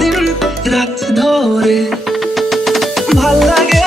দিন রাত ধরে ভাল লাগে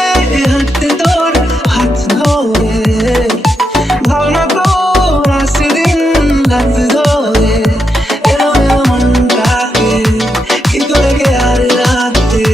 হাঁটতে তোর হাত ধরে ভাবনা তোর আসে দিন রাত ধরে এলো এলো মনটাকে কি করে গে আর রাতে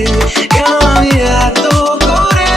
কেন আমি এত করে।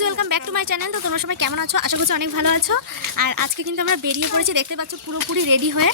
Welcome back to my channel. তো তোমরা সবাই কেমন আছো? আশা করছি অনেক ভালো আছো। আর আজকে কিন্তু আমরা বেরিয়ে পড়েছি, দেখতে পাচ্ছ পুরোপুরি রেডি হয়ে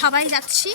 সবাই যাচ্ছি।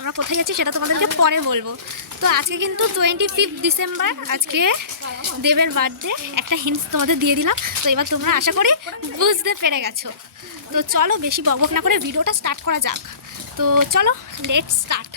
আমরা কোথায় যাচ্ছি সেটা তোমাদেরকে পরে বলবো। তো আজকে কিন্তু 25 ডিসেম্বর, আজকে দেবের বার্থডে। একটা হিন্টস তোমাদের দিয়ে দিলাম, তো এবার তোমরা আশা করি বুঝতে পেরে গেছো। তো চলো বেশি বকবক না করে ভিডিওটা স্টার্ট করা যাক। তো চলো লেটস স্টার্ট।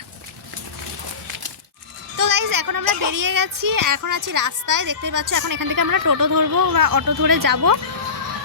তো গাইজ এখন আমরা বেরিয়ে গেছি, এখন আছি রাস্তায়, দেখতেই পাচ্ছ। এখন এখান থেকে আমরা টোটো ধরবো বা অটো ধরে যাব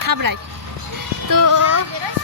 হাবড়ায়। তো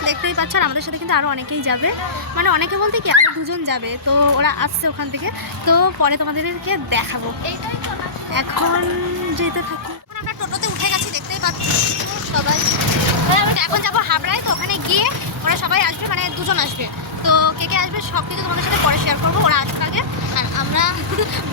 দেখতেই পাচ্ছ, আর আমাদের সাথে কিন্তু আরও অনেকেই যাবে, মানে অনেকে বলতে কি আরও দুজন যাবে। তো ওরা আসছে ওখান থেকে, তো পরে তোমাদেরকে দেখাবো। এখন যেতে থাকি। এখন আমরা টোটোতে উঠে গেছি, দেখতেই পাচ্ছ সবাই। এখন যাবো হাবড়ায়, তো ওখানে গিয়ে ওরা সবাই আসবে, মানে দুজন আসবে। তো কে কে আসবে সব কিছু তোমাদের সাথে পরে শেয়ার করবো, ওরা আসবে আগে। আর আমরা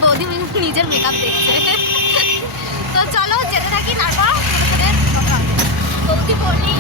বৌদি নিজের মেকআপ দেখছে। তো চলো যেতে থাকি, তারপর তোমাদের সাথে কথা হবে। বৌদি বলি,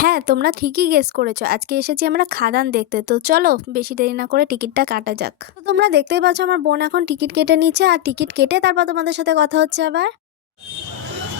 হ্যাঁ তোমরা ঠিকই গেস করেছো, আজকে এসেছি আমরা খাদান দেখতে। তো চলো বেশি দেরি না করে টিকিটটা কাটা যাক। তো তোমরা দেখতেই পাচ্ছ আমার বোন এখন টিকিট কেটে নিচ্ছে, আর টিকিট কেটে তারপর তোমাদের সাথে কথা হচ্ছে আবার।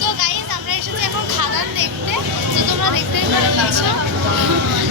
তো গাইস আমরা এসেছি এখন খাদান দেখতে, তো তোমরা দেখতেই পাচ্ছ।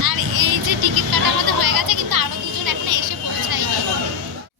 আর এই যে টিকিট কাটা আমাদের হয়ে গেছে, কিন্তু আরো দুজন এখনো এসে পৌঁছায়নি।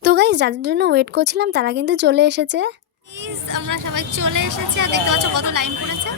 তো গাইস যাদের জন্য ওয়েট করছিলাম তারা কিন্তু চলে এসেছে। আমরা সবাই চলে এসেছি, আর দেখতে পাচ্ছ কত লাইন পড়েছে।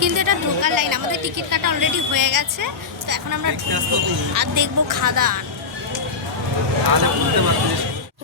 কিন্তু এটা ঢোকার লাইন, আমাদের টিকিট কাটা অলরেডি হয়ে গেছে। তো এখন আমরা আর দেখবো খাদান।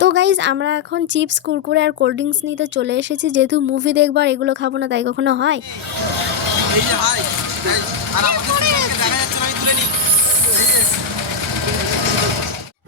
তো গাইজ আমরা এখন চিপস, কুরকুরে আর কোল্ড ড্রিঙ্কস নিতে চলে এসেছি, যেহেতু মুভি দেখবো আর এগুলো খাবো না, তাই কখনো হয়।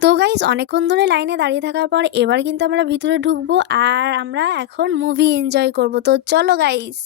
তো গাইজ অনেকক্ষণ ধরে লাইনে দাঁড়িয়ে থাকার পর এবার কিন্তু আমরা ভিতরে ঢুকবো, আর আমরা এখন মুভি এনজয় করব। তো চলো গাইজ।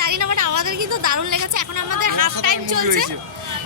জানি না, বাট আমাদের কিন্তু দারুণ লেগেছে। এখন আমাদের হাফ টাইম চলছে।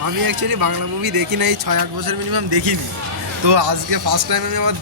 আমি অ্যাকচুয়ালি বাংলা মুভি দেখি না, এই 6-8 বছর মিনিমাম দেখিনি। তো আজকে ফার্স্ট টাইম আমি আমার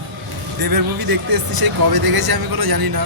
দেবের মুভি দেখতে এসেছি। সেই কবে দেখেছি আমি কোনো জানি না,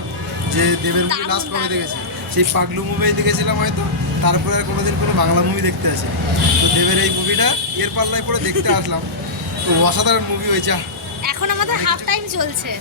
যে দেবের মুভি লাস্ট কবে দেখেছি। সেই পাগলু মুভি দেখেছিলাম হয়তো, তারপরে আর কোনোদিন কোনো বাংলা মুভি দেখতে আসি। তো দেবের এই মুভিটা এর পাল্লায় পরে দেখতে আসলাম। তো অসাধারণ মুভি হয়েছে। এখন আমাদের হাফ টাইম চলছে,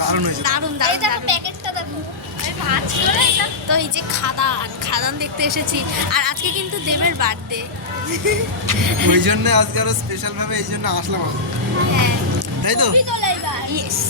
দারুণ হয়েছে, দারুণ দারুণ। তো এই যে খাদান দেখতে এসেছি, আর আজকে কিন্তু দেবের বার্থডে, ওই জন্য আজকে আরো স্পেশাল ভাবে এই জন্য আসলাম আমি। হ্যাঁ তাই তো। ইয়েস।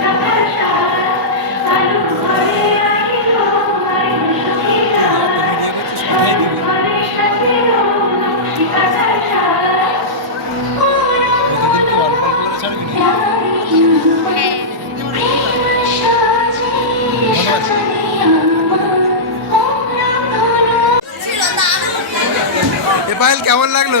পায়েল কেমন লাগলো?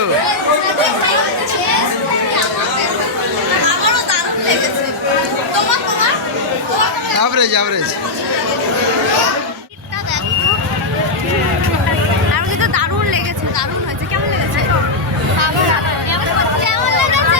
Average average. আর কিন্তু দারুণ লেগেছে, দারুণ হয়েছে। কেমন লেগেছে? কেমন লেগেছে?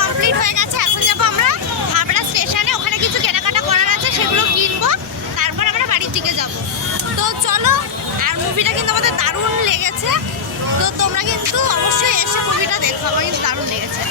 কমপ্লিট হয়ে গেছে। এখন যাবো আমরা হাবড়া স্টেশনে, ওখানে কিছু কেনাকাটা করার আছে, যাব। তো চলো, আর মুভিটা কিন্তু আমাদের দারুণ লেগেছে। তো তোমরা কিন্তু অবশ্যই এসে মুভিটা দেখো, আমার কিন্তু দারুণ লেগেছে।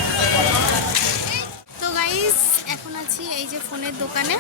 তো গাইস এখন আছি এই যে ফোনের দোকানে,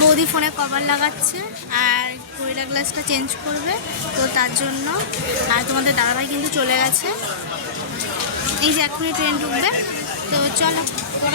বৌদি ফোনে কভার লাগাচ্ছে আর গরিলা গ্লাসটা চেঞ্জ করবে, তো তার জন্য। আর তোমাদের দাদাভাই কিন্তু চলে গেছে, এই যে এখনই ট্রেন ঢুকবে। তো চলো,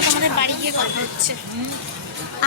তোমাদের বাড়ি গিয়ে কথা হচ্ছে।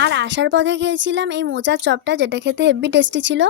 আর আসার পথে খেয়েছিলাম এই মোচার চপটা, যেটা খেতে হেভি টেস্টি ছিল।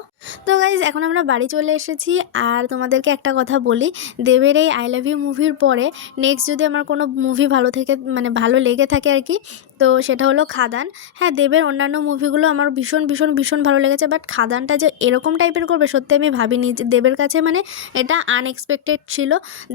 তো গাইজ এখন আমরা বাড়ি চলে এসেছি। আর তোমাদেরকে একটা কথা বলি, দেবের এই আই লাভ ইউ মুভির পরে নেক্সট যদি আমার কোনো মুভি ভালো থেকে মানে ভালো লেগে থাকে আর কি, তো সেটা হলো খাদান। হ্যাঁ, দেবের অন্যান্য মুভিগুলো আমার ভীষণ ভীষণ ভীষণ ভালো লেগেছে, বাট খাদানটা যে এরকম টাইপের করবে সত্যি আমি ভাবিনি। যে দেবের কাছে মানে এটা আনএক্সপেক্টেড ছিল।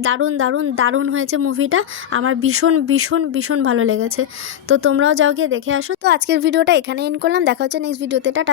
দারুণ দারুণ দারুণ হয়েছে মুভিটা, আমার ভীষণ ভীষণ ভীষণ ভালো লেগেছে। তো তোমরাও যাও গিয়ে দেখে আসো। তো আজকের ভিডিওটা এখানে এন্ড করলাম, দেখা হচ্ছে নেক্সট ভিডিওতে, টাটা।